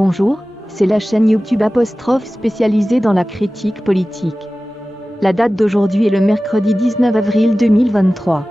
Bonjour, c'est la chaîne YouTube spécialisée dans la critique politique. La date d'aujourd'hui est le mercredi 19 avril 2023.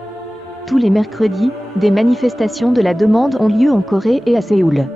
Tous les mercredis, des manifestations de la demande ont lieu en Corée et à Séoul.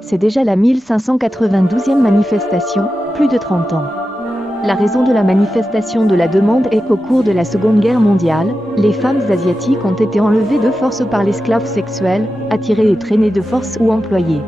C'est déjà la 1592e manifestation, plus de 30 ans. La raison de la manifestation de la demande est qu'au cours de la Seconde Guerre mondiale, les femmes asiatiques ont été enlevées de force par l'esclave sexuel, attirées et traînées de force ou employées.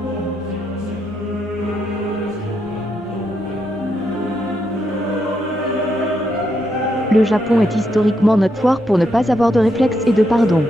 Le Japon est historiquement notoire pour ne pas avoir de réflexe et de pardon.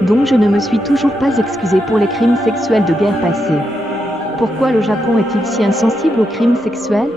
Donc je ne me suis toujours pas excusée pour les crimes sexuels de guerre passée. Pourquoi le Japon est-il si insensible aux crimes sexuels ?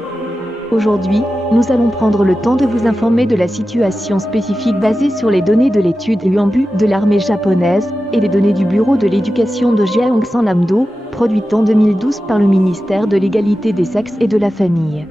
Aujourd'hui, nous allons prendre le temps de vous informer de la situation spécifique basée sur les données de l'étude Yuanbu de l'armée japonaise et les données du bureau de l'éducation de Gyeongsang-namdo, produite en 2012 par le ministère de l'égalité des sexes et de la famille.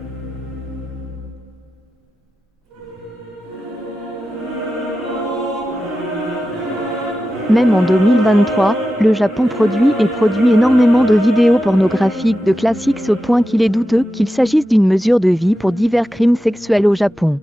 Même en 2023, le Japon produit énormément de vidéos pornographiques de classiques au point qu'il est douteux qu'il s'agisse d'une mesure de vie pour divers crimes sexuels au Japon.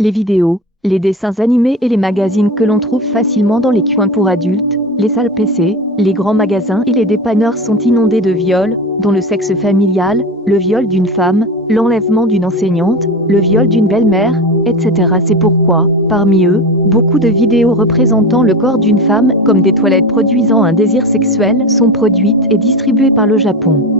Les vidéos, les dessins animés et les magazines que l'on trouve facilement dans les coins pour adultes, les salles PC, les grands magasins et les dépanneurs sont inondés de viols, dont le sexe familial, le viol d'une femme, l'enlèvement d'une enseignante, le viol d'une belle-mère, etc. C'est pourquoi, parmi eux, beaucoup de vidéos représentant le corps d'une femme comme des toilettes produisant un désir sexuel sont produites et distribuées par le Japon.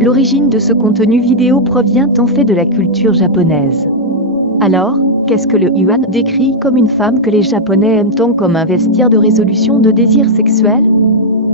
L'origine de ce contenu vidéo provient en fait de la culture japonaise. Alors, qu'est-ce que le Yuan décrit comme une femme que les Japonais aiment tant comme un vestiaire de résolution de désirs sexuels ?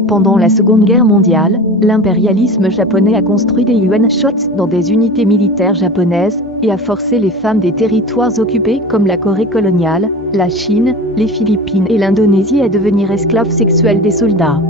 Pendant la Seconde Guerre mondiale, l'impérialisme japonais a construit des Yuan shots dans des unités militaires japonaises et a forcé les femmes des territoires occupés comme la Corée coloniale, la Chine, les Philippines et l'Indonésie à devenir esclaves sexuels des soldats.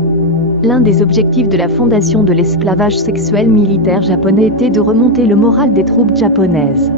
L'un des objectifs de la fondation de l'esclavage sexuel militaire japonais était de remonter le moral des troupes japonaises.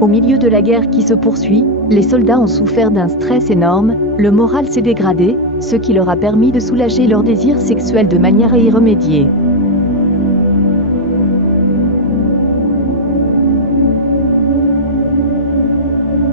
Au milieu de la guerre qui se poursuit, les soldats ont souffert d'un stress énorme, le moral s'est dégradé, ce qui leur a permis de soulager leurs désirs sexuels de manière à y remédier.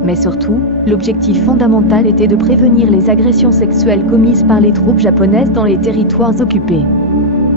Mais surtout, l'objectif fondamental était de prévenir les agressions sexuelles commises par les troupes japonaises dans les territoires occupés.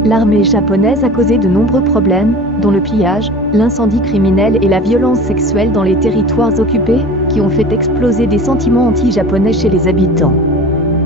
L'armée japonaise a causé de nombreux problèmes, dont le pillage, l'incendie criminel et la violence sexuelle dans les territoires occupés, qui ont fait exploser des sentiments anti-japonais chez les habitants.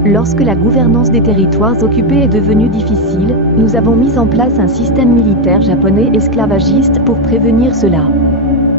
Lorsque la gouvernance des territoires occupés est devenue difficile, nous avons mis en place un système militaire japonais esclavagiste pour prévenir cela.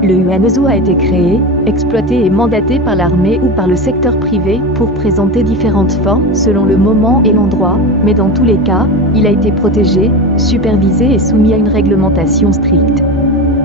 Le UNESO a été créé, exploité et mandaté par l'armée ou par le secteur privé pour présenter différentes formes selon le moment et l'endroit, mais dans tous les cas, il a été protégé, supervisé et soumis à une réglementation stricte.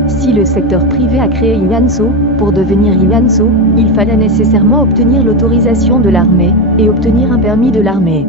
Si le secteur privé a créé UNESO, pour devenir UNESO, il fallait nécessairement obtenir l'autorisation de l'armée et obtenir un permis de l'armée.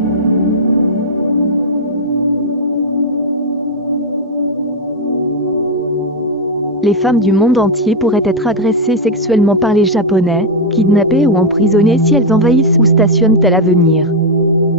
Les femmes du monde entier pourraient être agressées sexuellement par les Japonais, kidnappées ou emprisonnées si elles envahissent ou stationnent à l'avenir.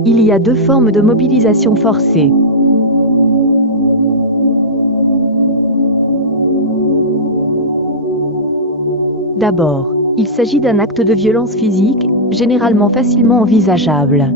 Il y a deux formes de mobilisation forcée. D'abord, il s'agit d'un acte de violence physique, généralement facilement envisageable.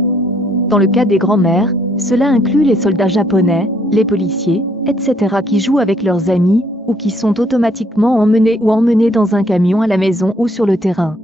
Dans le cas des grands-mères, cela inclut les soldats japonais, les policiers, etc. qui jouent avec leurs amis, ou qui sont automatiquement emmenés dans un camion à la maison ou sur le terrain.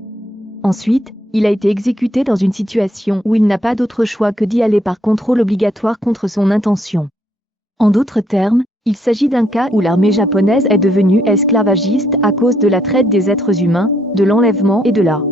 Ensuite, il a été exécuté dans une situation où il n'a pas d'autre choix que d'y aller par contrôle obligatoire contre son intention. En d'autres termes, il s'agit d'un cas où l'armée japonaise est devenue esclavagiste à cause de la traite des êtres humains, de l'enlèvement et de la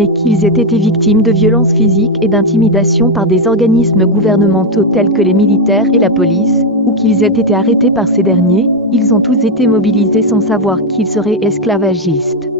mais qu'ils aient été victimes de violences physiques et d'intimidation par des organismes gouvernementaux tels que les militaires et la police, ou qu'ils aient été arrêtés par ces derniers, ils ont tous été mobilisés sans savoir qu'ils seraient esclavagistes.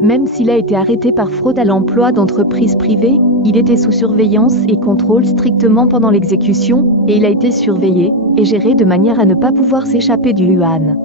Même s'il a été arrêté par fraude à l'emploi d'entreprises privées, il était sous surveillance et contrôle strictement pendant l'exécution, et il a été surveillé et géré de manière à ne pas pouvoir s'échapper du Yuan.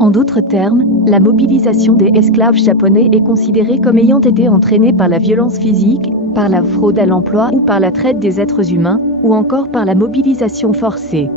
En d'autres termes, la mobilisation des esclaves japonais est considérée comme ayant été entraînée par la violence physique, par la fraude à l'emploi ou par la traite des êtres humains, ou encore par la mobilisation forcée.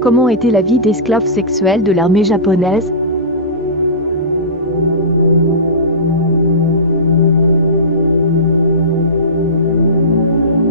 Comment était la vie d'esclaves sexuels de l'armée japonaise ?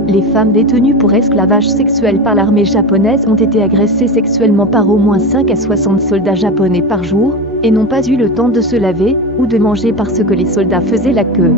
Les femmes détenues pour esclavage sexuel par l'armée japonaise ont été agressées sexuellement par au moins 5 à 60 soldats japonais par jour, et n'ont pas eu le temps de se laver, ou de manger parce que les soldats faisaient la queue.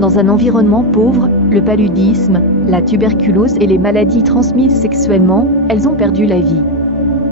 Dans un environnement pauvre, le paludisme, la tuberculose et les maladies transmises sexuellement, elles ont perdu la vie.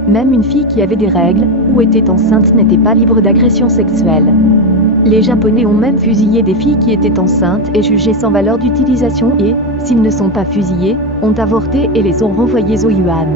Même une fille qui avait des règles, ou était enceinte n'était pas libre d'agression sexuelle. Les Japonais ont même fusillé des filles qui étaient enceintes et jugées sans valeur d'utilisation et, s'ils ne sont pas fusillés, ont avorté et les ont renvoyées au Yuan.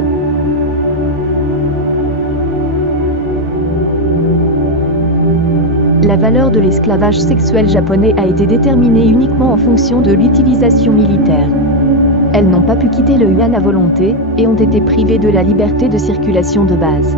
La valeur de l'esclavage sexuel japonais a été déterminée uniquement en fonction de l'utilisation militaire. Elles n'ont pas pu quitter le Yuan à volonté, et ont été privées de la liberté de circulation de base.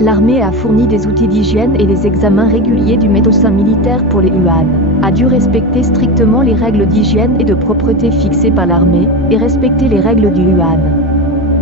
L'armée a fourni des outils d'hygiène et des examens réguliers du médecin militaire pour les Yuan, a dû respecter strictement les règles d'hygiène et de propreté fixées par l'armée, et respecter les règles du Yuan.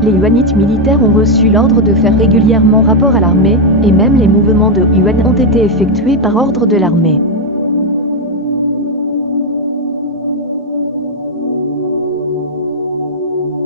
Les Yuanites militaires ont reçu l'ordre de faire régulièrement rapport à l'armée, et même les mouvements de Yuan ont été effectués par ordre de l'armée.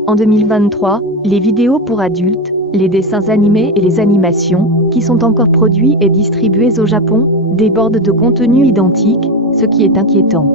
En 2023, les vidéos pour adultes, les dessins animés et les animations, qui sont encore produits et distribués au Japon, débordent de contenus identiques, ce qui est inquiétant.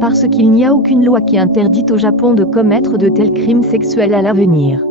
Parce qu'il n'y a aucune loi qui interdit au Japon de commettre de tels crimes sexuels à l'avenir.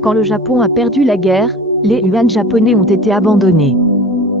Quand le Japon a perdu la guerre, les Yuan japonais ont été abandonnés.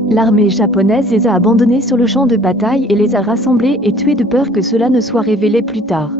L'armée japonaise les a abandonnés sur le champ de bataille et les a rassemblés et tués de peur que cela ne soit révélé plus tard.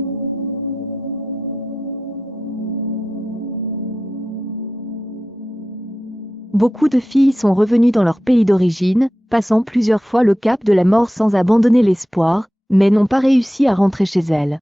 Beaucoup de filles sont revenues dans leur pays d'origine, passant plusieurs fois le cap de la mort sans abandonner l'espoir, mais n'ont pas réussi à rentrer chez elles.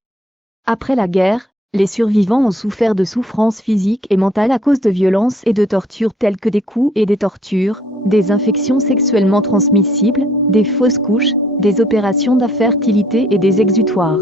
Après la guerre, les survivants ont souffert de souffrances physiques et mentales à cause de violences et de tortures telles que des coups et des tortures, des infections sexuellement transmissibles, des fausses couches, des opérations d'infertilité et des exutoires.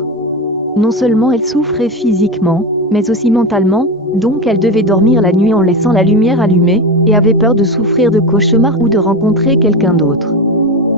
Non seulement elles souffraient physiquement, mais aussi mentalement, donc elles devaient dormir la nuit en laissant la lumière allumée, et avaient peur de souffrir de cauchemars ou de rencontrer quelqu'un d'autre.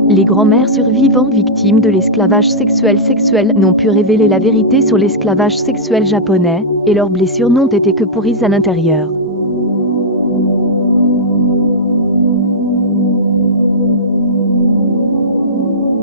Les grands-mères survivantes victimes de l'esclavage sexuel n'ont pu révéler la vérité sur l'esclavage sexuel japonais, et leurs blessures n'ont été que pourries à l'intérieur.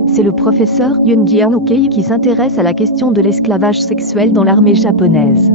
C'est le professeur Yunjian Okei qui s'intéresse à la question de l'esclavage sexuel dans l'armée japonaise.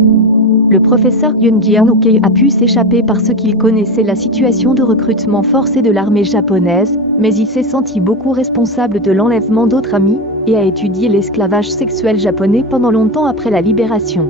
Le professeur Yunjian Okei a pu s'échapper parce qu'il connaissait la situation de recrutement forcé de l'armée japonaise, mais il s'est senti beaucoup responsable de l'enlèvement d'autres amis, et a étudié l'esclavage sexuel japonais pendant longtemps après la libération.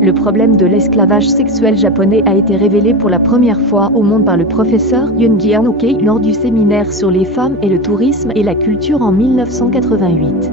Le problème de l'esclavage sexuel japonais a été révélé pour la première fois au monde par le professeur Yunjian Okei lors du séminaire sur les femmes et le tourisme et la culture en 1988.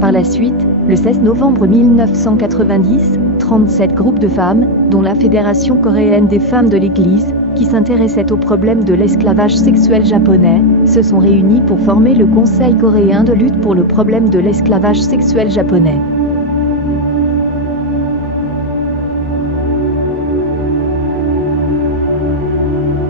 Par la suite, le 16 novembre 1990, 37 groupes de femmes, dont la Fédération coréenne des femmes de l'Église, qui s'intéressait au problème de l'esclavage sexuel japonais, se sont réunis pour former le Conseil coréen de lutte pour le problème de l'esclavage sexuel japonais.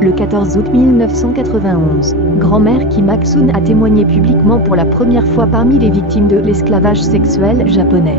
Le 14 août 1991, grand-mère Kim Ak-sun a témoigné publiquement pour la première fois parmi les victimes de l'esclavage sexuel japonais.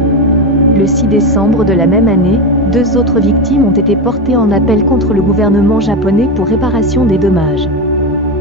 Le 6 décembre de la même année, 2 autres victimes ont été portées en appel contre le gouvernement japonais pour réparation des dommages.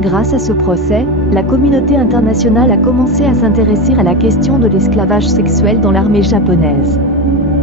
Grâce à ce procès, la communauté internationale a commencé à s'intéresser à la question de l'esclavage sexuel dans l'armée japonaise.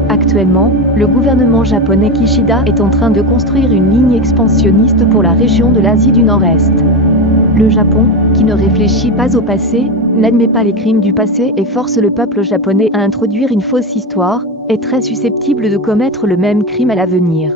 Actuellement, le gouvernement japonais Kishida est en train de construire une ligne expansionniste pour la région de l'Asie du Nord-Est. Le Japon, qui ne réfléchit pas au passé, n'admet pas les crimes du passé et force le peuple japonais à introduire une fausse histoire, est très susceptible de commettre le même crime à l'avenir.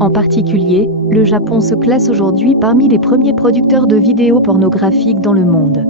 En particulier, le Japon se classe aujourd'hui parmi les premiers producteurs de vidéos pornographiques dans le monde.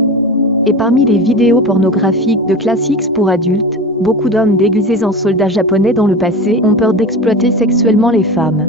Et parmi les vidéos pornographiques de classiques pour adultes, beaucoup d'hommes déguisés en soldats japonais dans le passé ont peur d'exploiter sexuellement les femmes.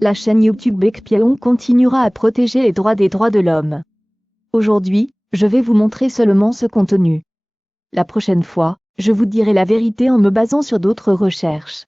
La chaîne YouTube Baekpyeong continuera à protéger les droits de l'homme. Aujourd'hui, je vais vous montrer seulement ce contenu. La prochaine fois, je vous dirai la vérité en me basant sur d'autres recherches.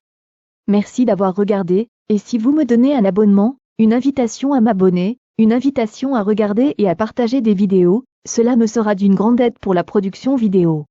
Merci d'avoir regardé, et si vous me donnez un abonnement, une invitation à m'abonner, une invitation à regarder et à partager des vidéos, cela me sera d'une grande aide pour la production vidéo.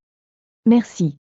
Merci.